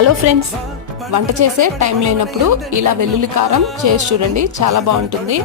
Hello friends, వంట చేసే time లేనప్పుడు ఇలా వెల్లుల్లి కారం చేసి చూడండి, చాలా బాగుంటుంది.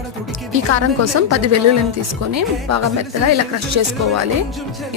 ఈ కారం కోసం 10 వెల్లుల్లిని తీసుకొని బాగా మెత్తగా ఇలా క్రష్ చేసుకోవాలి.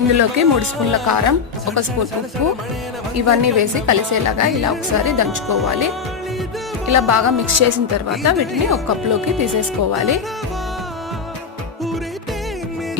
ఇందులోకి 3 స్పూన్ల కారం, 1 స్పూన్ ఉప్పు ఇవన్నీ వేసి కలిసేలాగా ఇలా ఒకసారి దంచుకోవాలి. ఇలా బాగా మిక్స్ చేసిన తర్వాత వీటిని ఒక కప్లోకి తీసేసుకోవాలి.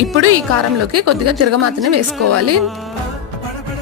ఇప్పుడు ఈ కారంలోకి కొద్దిగా తిరగమాతని వేసుకోవాలి.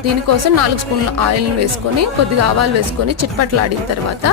దీనికోసం 4 స్పూన్ల ఆయిల్ని వేసుకొని కొద్దిగా ఆవాలు వేసుకొని చిట్పట్లాడిన తర్వాత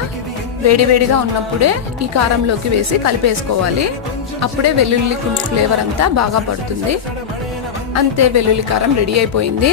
వేడివేడిగా ఉన్నప్పుడే ఈ కారంలోకి వేసి కలిపేసుకోవాలి. అప్పుడే వెల్లుల్లి కొంచెం ఫ్లేవర్ అంతా బాగా పడుతుంది. అంతే, వెల్లుల్లి కారం రెడీ అయిపోయింది.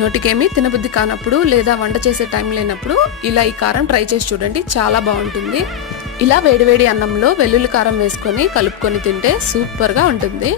నోటికేమి తినబుద్ధి కానప్పుడు లేదా వంట చేసే టైం లేనప్పుడు ఇలా ఈ కారం ట్రై చేసి చూడండి, చాలా బాగుంటుంది. ఇలా వేడివేడి అన్నంలో వెల్లుల్లి కారం వేసుకొని కలుపుకొని తింటే సూపర్గా ఉంటుంది.